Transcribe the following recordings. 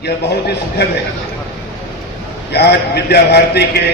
यह बहुत ही सुखद है कि आज विद्या भारती के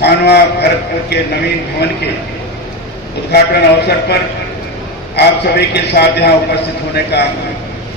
खानवा भरतपुर के नवीन भवन के उद्घाटन अवसर पर आप सभी के साथ यहाँ उपस्थित होने का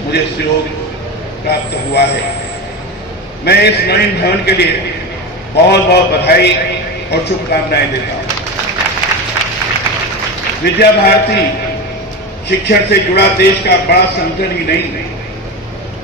मुझे सहयोग प्राप्त हुआ है। मैं इस नवीन भवन के लिए बहुत बहुत बधाई और शुभकामनाएं देता हूँ। विद्या भारती शिक्षण से जुड़ा देश का बड़ा संगठन ही नहीं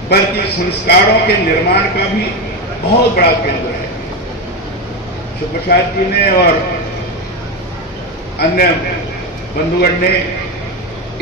बल्कि संस्कारों के निर्माण का भी बहुत बड़ा केंद्र है। सुप्रसाद जी ने और अन्य बंधुगण ने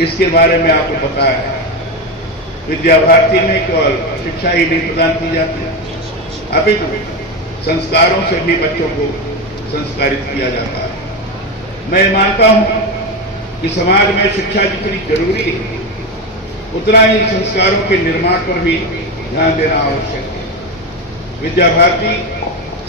इसके बारे में आपको बताया है। विद्या भारती में केवल शिक्षा ही नहीं प्रदान की जाती, अपितु संस्कारों से भी बच्चों को संस्कारित किया जाता है। मैं मानता हूं कि समाज में शिक्षा जितनी जरूरी है उतना ही संस्कारों के निर्माण पर भी ध्यान देना आवश्यक है। विद्या भारती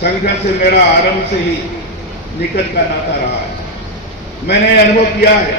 संगठन से मेरा आरंभ से ही निकट का नाता रहा है। मैंने अनुभव किया है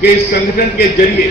कि इस संगठन के जरिए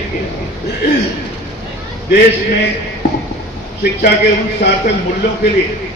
देश में शिक्षा के उन सार्थक मूल्यों के लिए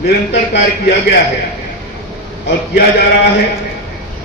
निरंतर कार्य किया गया है और किया जा रहा है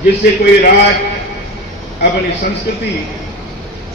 जिससे कोई राज्य अपनी संस्कृति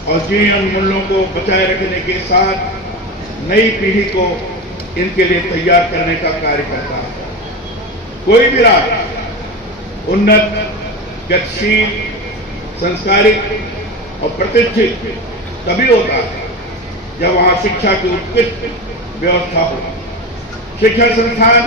और जीवन मूल्यों को बचाए रखने के साथ नई पीढ़ी को इनके लिए तैयार करने का कार्य करता है। कोई भी राज्य उन्नत, गतिशील, संस्कारिक और प्रतिष्ठित तभी होता है जब वहां शिक्षा की उत्कृष्ट व्यवस्था हो। शिक्षण संस्थान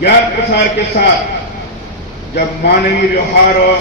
ज्ञान प्रसार के साथ जब मानवीय व्यवहार और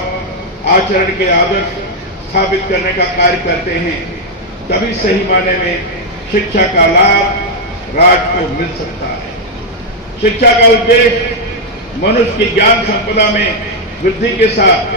आचरण के आदर्श स्थापित करने का कार्य करते हैं तभी सही मायने में शिक्षा का लाभ राष्ट्र को मिल सकता है। शिक्षा का उद्देश्य मनुष्य की ज्ञान संपदा में वृद्धि के साथ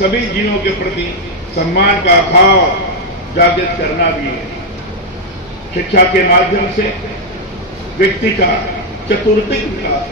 सभी जीवों के प्रति सम्मान का भाव जागृत करना भी है। शिक्षा के माध्यम से व्यक्ति का चतुर्थिक विकास,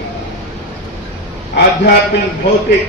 आध्यात्मिक, भौतिक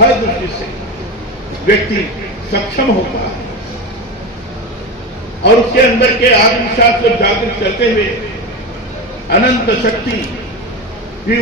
हर दृष्टि से व्यक्ति सक्षम होता है और उसके अंदर के आत्मविश्वास को जागृत करते हुए अनंत शक्ति भी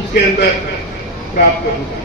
उसके अंदर प्राप्त होती है।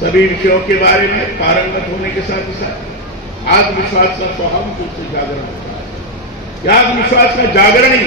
सभी विषयों के बारे में पारंगत होने के साथ ही साथ आत्मविश्वास का स्वाभाविक रूप से जागरण होता है। यह आत्मविश्वास का जागरण ही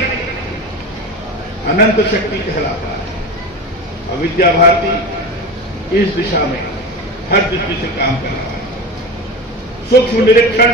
अनंत शक्ति कहलाता है और विद्या भारती इस दिशा में हर दृष्टि से काम कर रहा है। सूक्ष्म निरीक्षण,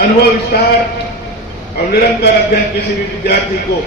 अनुभव विस्तार और निरंतर अध्ययन किसी भी विद्यार्थी को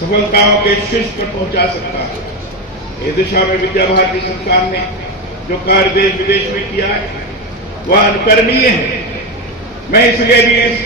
सफलताओं के शीर्ष पर पहुंचा सकता है। इस दिशा में विद्या भारती संस्थान ने जो कार्य देश विदेश में किया है वह अनुकरणीय है। मैं इसलिए भी इस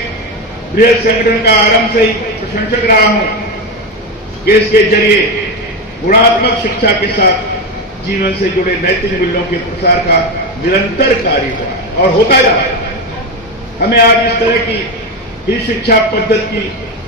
बृहद संगठन का आरंभ से ही प्रशंसक रहा हूं कि इसके जरिए गुणात्मक शिक्षा के साथ जीवन से जुड़े नैतिक मूल्यों के प्रसार का निरंतर कार्य हुआ और होता जा रहा है। हमें आज इस तरह की ही शिक्षा पद्धति की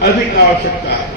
अधिक आवश्यकता है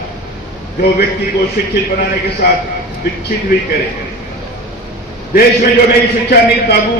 जो व्यक्ति को शिक्षित बनाने के साथ विकसित भी करे। देश में जो नई शिक्षा नीति लागू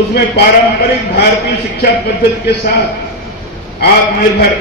उसमें पारंपरिक भारतीय शिक्षा पद्धति के साथ आत्मनिर्भर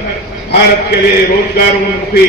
भारत के लिए रोजगारोन्मुखी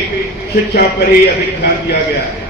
शिक्षा पर ही अधिक ध्यान दिया गया है।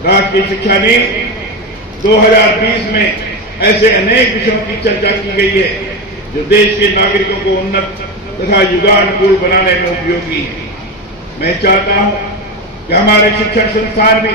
राष्ट्रीय शिक्षा नीति 2020 में ऐसे अनेक विषयों की चर्चा की गई है जो देश के नागरिकों को उन्नत तथा युगानुकूल बनाने में उपयोगी है। मैं चाहता हूं कि हमारे शिक्षण संस्थान भी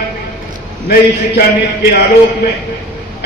नई शिक्षा नीति के आलोक में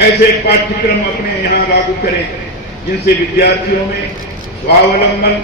ऐसे पाठ्यक्रम अपने यहाँ लागू करें जिनसे विद्यार्थियों में स्वावलंबन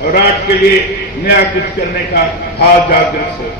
और राष्ट्र के लिए नया कुछ करने का भाव जागृत हो।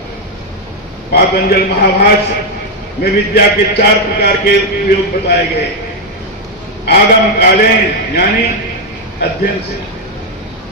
पातंजल महाभाष्य में विद्या के 4 प्रकार के उपयोग बताए गए। आगम कालीन यानी अध्ययन से,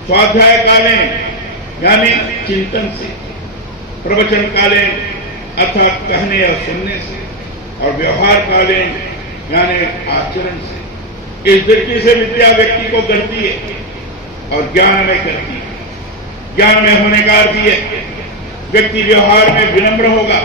स्वाध्याय कालीन यानी चिंतन से, प्रवचन कालीन अर्थात कहने और सुनने से और व्यवहार कालीन यानी आचरण से। इस दृष्टि से विद्या व्यक्ति को करती है और ज्ञान में करती है। ज्ञान में होने का अर्थ है व्यक्ति व्यवहार में विनम्र होगा।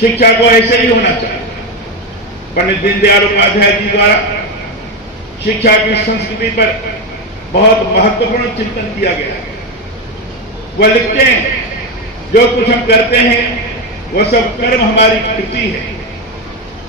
शिक्षा को ऐसे ही होना चाहिए। पंडित दीनदयाल उपाध्याय जी द्वारा शिक्षा की संस्कृति पर बहुत महत्वपूर्ण चिंतन किया गया है। वह लिखते हैं जो कुछ हम करते हैं वह सब कर्म हमारी कृति है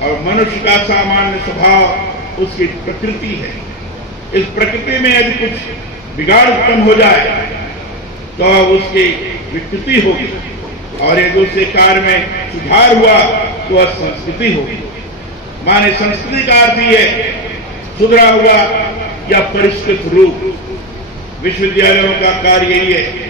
और मनुष्य का सामान्य स्वभाव उसकी प्रकृति है। इस प्रकृति में यदि कुछ बिगाड़ उत्पन्न हो जाए तो उसकी विकृति होगी और यदि उसके कार्य में सुधार हुआ तो वह संस्कृति होगी। माने संस्कृति का अर्थ ही है सुधरा हुआ या परिष्कृत रूप। विश्वविद्यालयों का कार्य यही है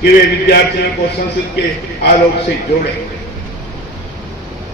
कि वे विद्यार्थियों को संस्कृत के आलोक से जोड़े।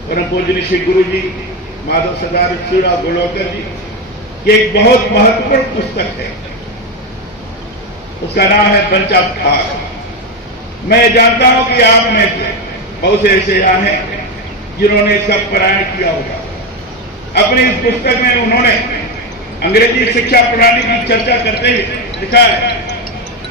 परम पूज्य श्री गुरु जी माधव सदानंद गोलोकर जी की एक बहुत महत्वपूर्ण पुस्तक है, उसका नाम है पंच ऑफ थॉट। मैं जानता हूं कि आप में से बहुत से ऐसे यहाँ हैं जिन्होंने इसका पारायण किया होगा। अपनी इस पुस्तक में उन्होंने अंग्रेजी शिक्षा प्रणाली की चर्चा करते हुए लिखा है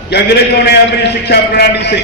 कि अंग्रेजों ने अपनी शिक्षा प्रणाली से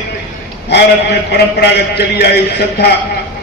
भारत में परंपरागत चली आई श्रद्धा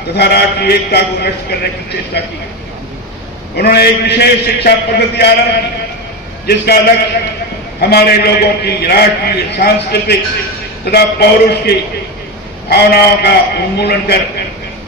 तथा राष्ट्रीय एकता को नष्ट करने की चेष्टा की। उन्होंने एक विशेष शिक्षा पद्धति आरंभ की जिसका लक्ष्य हमारे लोगों की राष्ट्रीय सांस्कृतिक तथा पौरुष की भावनाओं का उन्मूलन कर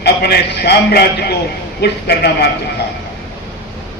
अपने साम्राज्य को पुष्ट करना मात्र था।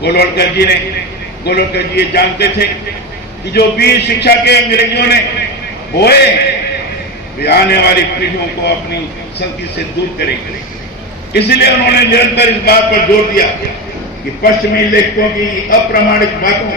गोलोकर जी ये जानते थे कि जो बीज शिक्षा के अंग्रेजों ने बोए वे आने वाली पीढ़ियों को अपनी संस्कृति से दूर करेंगे। इसलिए उन्होंने निरंतर इस बात पर जोर दिया कि पश्चिमी लेखकों की अप्रामाणिक बातों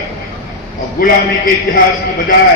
और गुलामी के इतिहास की बजाय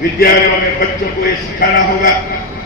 विद्यालयों में बच्चों को यह सिखाना होगा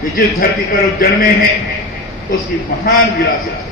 कि जिस धरती पर वो जन्मे हैं उसकी महान विरासत है।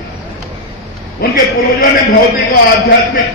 उनके पूर्वजों ने भौतिक और आध्यात्मिक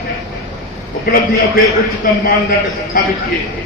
उपलब्धियों के उच्चतम मानदंड स्थापित किए,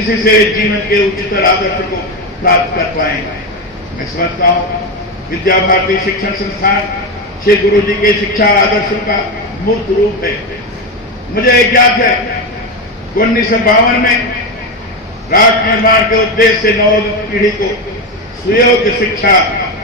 इसी से जीवन के उच्चतर आदर्श को प्राप्त कर पाएंगे। मैं समझता हूं विद्या भारती शिक्षण संस्थान श्री गुरु जी के शिक्षा आदर्शों का मूर्त रूप है। मुझे ज्ञात है 1952 में राष्ट्र निर्माण के उद्देश्य से नवोदित पीढ़ी को सुयोग्य शिक्षा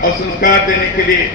और संस्कार देने के लिए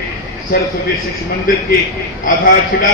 सरस्वती शिशु मंदिर की आधारशिला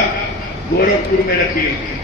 गोरखपुर में रखी गई थी।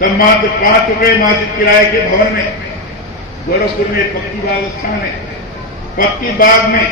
तब मात्र 5 रुपये मासिक किराए के भवन में गोरखपुर में पक्की बाग स्थान है। पक्की बाग में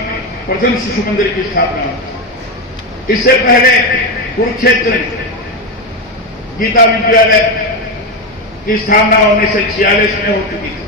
प्रथम शिशु मंदिर की स्थापना हुई। इससे पहले कुरुक्षेत्र में गीता विद्यालय की स्थापना 1946 में हो चुकी थी।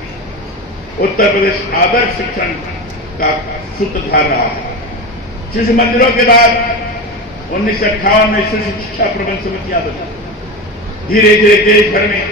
उत्तर प्रदेश आदर्श शिक्षण का सूत्रधार रहा है। शिशु मंदिरों के बाद 1958 में शिशु शिक्षा प्रबंध समितियां बनी। धीरे धीरे देश भर में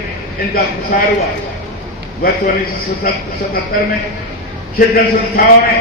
इनका प्रसार हुआ। वर्ष 1977 में शिक्षण संस्थाओं ने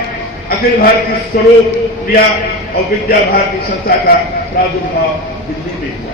अखिल भारतीय स्वरूप लिया और विद्या भारती संस्था का प्रादुर्भाव दिल्ली में हुआ।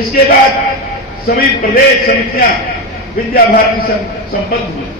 इसके बाद सभी प्रदेश समितियां विद्या भारती से संबद्ध हुई।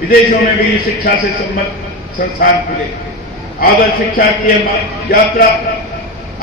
विदेशों में भी शिक्षा से संबद्ध संस्थान खुले। आदर्श शिक्षा की यात्रा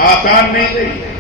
आसान नहीं रही।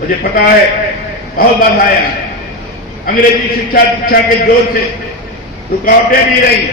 मुझे पता है बहुत बाधाएं आई। अंग्रेजी शिक्षा दीक्षा के जोर से रुकावटें भी रही,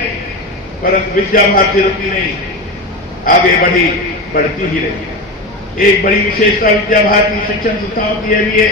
परंतु विद्या भारती रुकी नहीं, आगे बढ़ती ही रही। एक बड़ी विशेषता विद्या भारती शिक्षण संस्थाओं की यह भी है,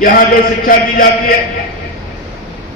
यहां जो शिक्षा दी जाती है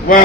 वह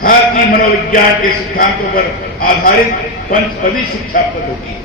भारतीय मनोविज्ञान के सिद्धांतों पर आधारित पंचपदी शिक्षा पद्धति है।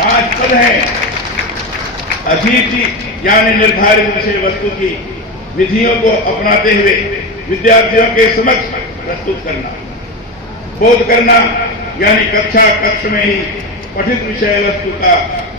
5 पद हैं। अधीति यानी निर्धारित विषय वस्तु की विधियों को अपनाते हुए विद्यार्थियों के समक्ष प्रस्तुत करना। बोध करना यानी कक्ष में ही पठित विषय वस्तु का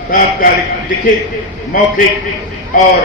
तात्कालिक लिखित मौखिक और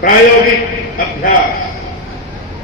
प्रायोगिक अभ्यास।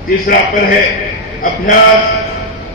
तीसरा पद है अभ्यास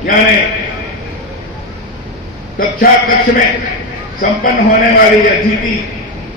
यानी कक्ष में संपन्न होने वाली अधीति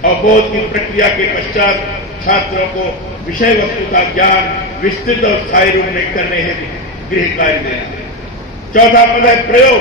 और बोध की प्रक्रिया के पश्चात छात्रों को विषय वस्तु का ज्ञान विस्तृत और स्थायी रूप में करने हेतु गृह कार्य देना। चौथा पद है प्रयोग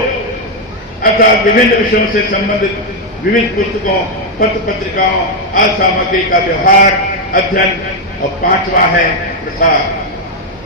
अर्थात विभिन्न विषयों से संबंधित विविध पुस्तकों पत्र पत्रिकाओं आदि सामग्री का व्यवहार अध्ययन और 5वां है प्रसार।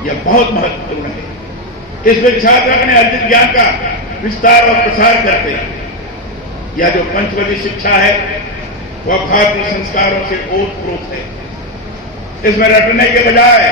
यह बहुत महत्वपूर्ण है। इसमें छात्र अपने अर्जित ज्ञान का विस्तार और प्रसार करते हैं। यह जो पंचपदी शिक्षा है वह भारतीय संस्कारों से ओतप्रोत है। इसमें रटने के बजाय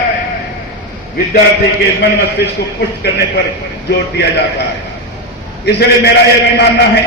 विद्यार्थी के मन मस्तिष्क को पुष्ट करने पर जोर दिया जाता है। इसलिए मेरा यह भी मानना है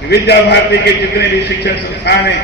कि विद्या भारती के जितने भी शिक्षण संस्थान हैं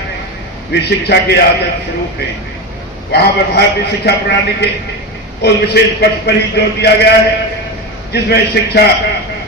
वे शिक्षा के आदर्श स्वरूप हैं। वहां पर भारतीय शिक्षा प्रणाली के उस विशेष पक्ष पर ही जोर दिया गया है जिसमें शिक्षा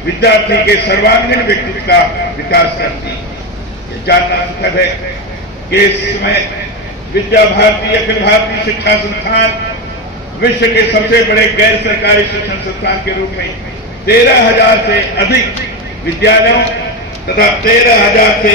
विद्यार्थी के सर्वांगीण व्यक्तित्व का विकास करती है। यह जानना सुखद है कि इस समय विद्या भारती अखिल भारतीय शिक्षा संस्थान विश्व के सबसे बड़े गैर सरकारी शिक्षण संस्थान के रूप में 13,000 से अधिक विद्यालयों तथा 13,000 से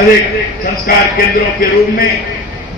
अधिक संस्कार केंद्रों के रूप में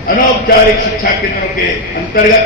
अनौपचारिक शिक्षा केंद्रों के अंतर्गत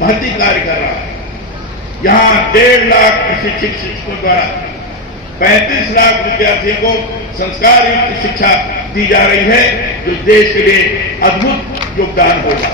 महती कार्य कर रहा है। यहां 1.5 लाख प्रशिक्षित शिक्षकों द्वारा 35 लाख विद्यार्थियों को संस्कार युक्त शिक्षा दी जा रही है, जो देश के लिए अद्भुत योगदान होगा।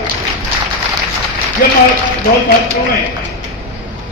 यह बहुत महत्वपूर्ण है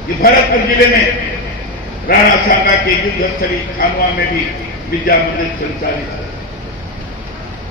कि भरतपुर जिले में राणा सांगा के युद्ध स्थली खानुआ में भी विद्या मंदिर संचालित है।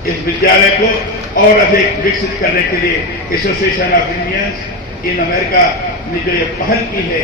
इस विद्यालय को और अधिक विकसित करने के लिए association of Indians in America ने जो ये पहल की है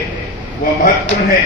वह महत्वपूर्ण है।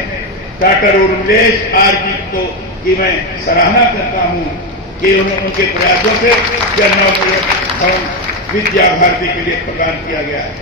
डॉक्टर उर्मिलेश आर जी को की मैं सराहना करता हूं कि उनके प्रयासों से यह भवन विद्या भारती के लिए प्रदान किया गया है।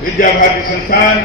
विद्या भारती संस्थान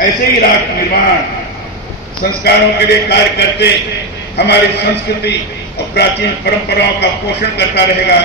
ऐसे ही राष्ट्र निर्माण संस्कारों के लिए कार्य करते हमारी संस्कृति और प्राचीन परंपराओं का पोषण करता रहेगा,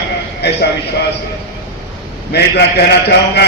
ऐसा विश्वास है। मैं इतना कहना चाहूंगा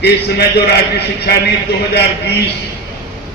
कि इस समय जो राष्ट्रीय शिक्षा नीति 2020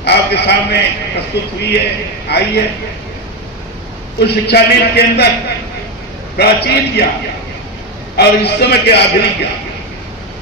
आपके सामने प्रस्तुत हुई है, आई है, उस शिक्षा नीति के अंदर प्राचीन ज्ञान और इस समय के आधुनिक ज्ञान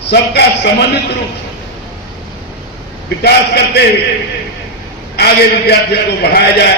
सबका समन्वित रूप से विकास करते हुए आगे विद्यार्थियों को बढ़ाया जाए,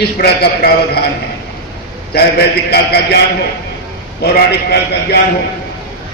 इस प्रकार का प्रावधान है। चाहे वैदिक काल का ज्ञान हो, पौराणिक काल का ज्ञान हो,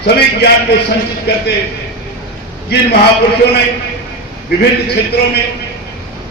सभी ज्ञान को संचित करते जिन महापुरुषों ने विभिन्न क्षेत्रों में,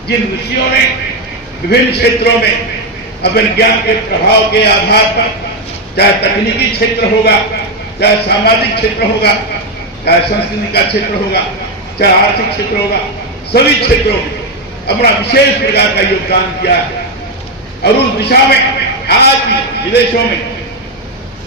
जिन ऋषियों ने विभिन्न क्षेत्रों में अपने ज्ञान के प्रभाव के आधार पर, चाहे तकनीकी क्षेत्र होगा, चाहे सामाजिक क्षेत्र होगा, चाहे संस्कृति का क्षेत्र होगा, चाहे आर्थिक क्षेत्र होगा, सभी क्षेत्रों में अपना विशेष प्रकार का योगदान किया है। और उस दिशा में आज भी विदेशों में,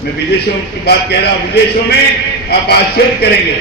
मैं विदेशों की बात कह रहा हूं, विदेशों में आप आश्चर्य करेंगे,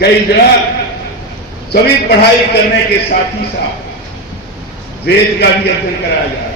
कई जगह सभी पढ़ाई करने के साथ ही साथ वेद का भी अध्ययन कराया जा रहा है।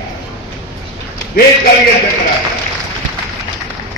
वेद का भी अध्ययन कराया जा रहा है,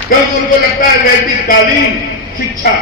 क्योंकि उनको लगता है वैदिक कालीन शिक्षा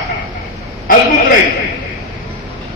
अद्भुत रही,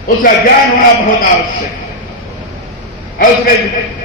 उसका ज्ञान होना बहुत आवश्यक है। और उसमें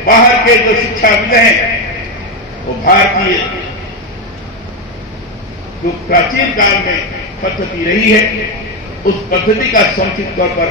बाहर के जो शिक्षाविद हैं वो भारतीय जो प्राचीन काल में पद्धति रही है उस पद्धति का समुचित तौर पर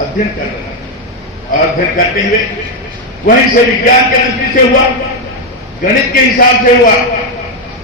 अध्ययन कर रहे हैं। और अध्ययन करते हुए वहीं से विज्ञान के दृष्टि से हुआ, गणित के हिसाब से हुआ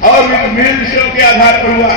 और विभिन्न विषयों के आधार पर हुआ,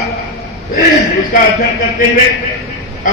उसका अध्ययन करते हुए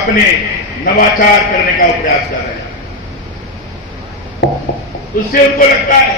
अपने नवाचार करने का प्रयास कर रहे हैं। उससे उनको लगता है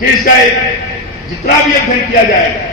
कि इसका जितना भी अध्ययन किया जाएगा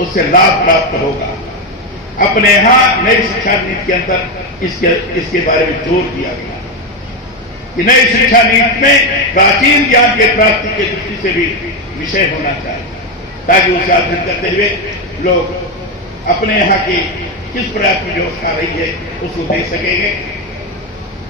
उससे लाभ प्राप्त होगा। अपने यहां नई शिक्षा नीति के अंदर इसके बारे में जोर दिया गया कि नई शिक्षा नीति में प्राचीन ज्ञान के प्राप्ति की दृष्टि से भी विषय होना चाहिए, ताकि उसे अध्ययन करते हुए लोग अपने यहां की किस प्रकार की व्यवस्था रही है उसको देख सकेंगे।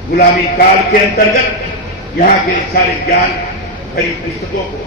गुलामी काल के अंतर्गत यहाँ के सारे ज्ञान भरी पुस्तकों को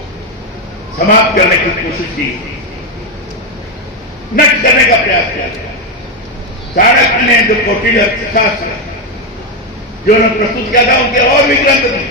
समाप्त करने की कोशिश की, नष्ट करने का प्रयास किया गया। चाणक्य ने जो कौटिल्य अर्थशास्त्र जो उन्होंने प्रस्तुत किया था, उनके और भी ग्रंथ थे,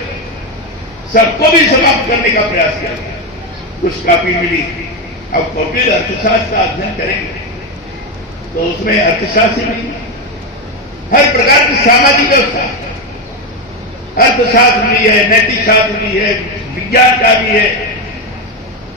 सबको भी समाप्त करने का प्रयास किया गया। कुछ काफी मिली। अब कौटिल्य अर्थशास्त्र का अध्ययन करेंगे तो उसमें अर्थशास्त्र भी, हर प्रकार की सामाजिक व्यवस्था, अर्थशास्त्र भी है, नैतिक शास्त्र भी है, विज्ञान का भी है,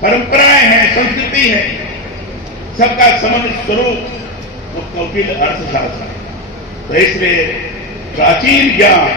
परंपराएं हैं, संस्कृति है, सबका समन्वित स्वरूप वो कौटिल्य अर्थशास्त्र है। तो इसलिए प्राचीन ज्ञान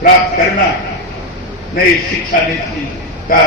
प्राप्त करना नई शिक्षा नीति का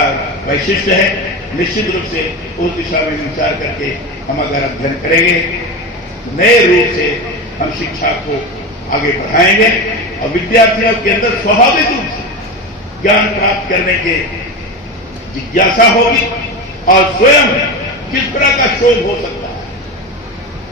वैशिष्ट्य है। निश्चित रूप से उस दिशा में विचार करके हम अगर अध्ययन करेंगे तो नए रूप से हम शिक्षा को आगे बढ़ाएंगे और विद्यार्थियों के अंदर स्वाभाविक रूप से ज्ञान प्राप्त करने के जिज्ञासा होगी और स्वयं किस तरह का शोध हो सकता है,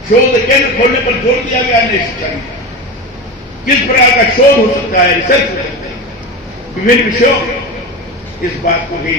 शोध केंद्र खोलने पर जोर दिया गया नई शिक्षा नीति। किस प्रकार का शोध हो सकता है, रिसर्च हो सकता है विभिन्न विषयों, इस बात को भी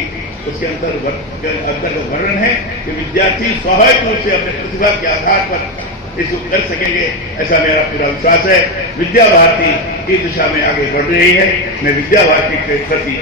उसके अंतर्गत वर्णन है कि विद्यार्थी स्वाभाविक रूप से अपने प्रतिभा के आधार पर इसको कर सकेंगे, ऐसा मेरा पूरा विश्वास है। विद्या भारती इस दिशा में आगे बढ़ रही है। मैं विद्या भारती के प्रति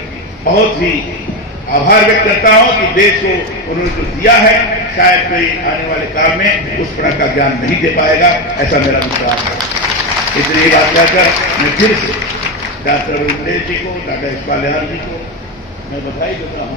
बहुत ही आभार व्यक्त करता हूं कि देश को उन्होंने जो दिया है, शायद कोई आने वाले काल में उस प्रकार का ज्ञान नहीं दे पाएगा, ऐसा मेरा विश्वास है। इतनी ही बात कहकर मैं फिर से डॉक्टर रुद्रेश जी को, डॉक्टर इस्पालियान जी को मैं बधाई देता हूं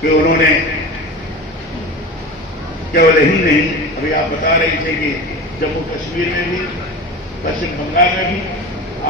कि उन्होंने केवल ही नहीं, अभी आप बता रहे थे कि जम्मू कश्मीर में भी, पश्चिम बंगाल में भी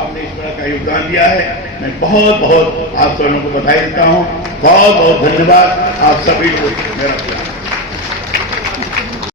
आपने इस तरह का योगदान दिया है। मैं बहुत बहुत आप सबों को बधाई देता हूं। बहुत बहुत धन्यवाद आप सभी को मेरा।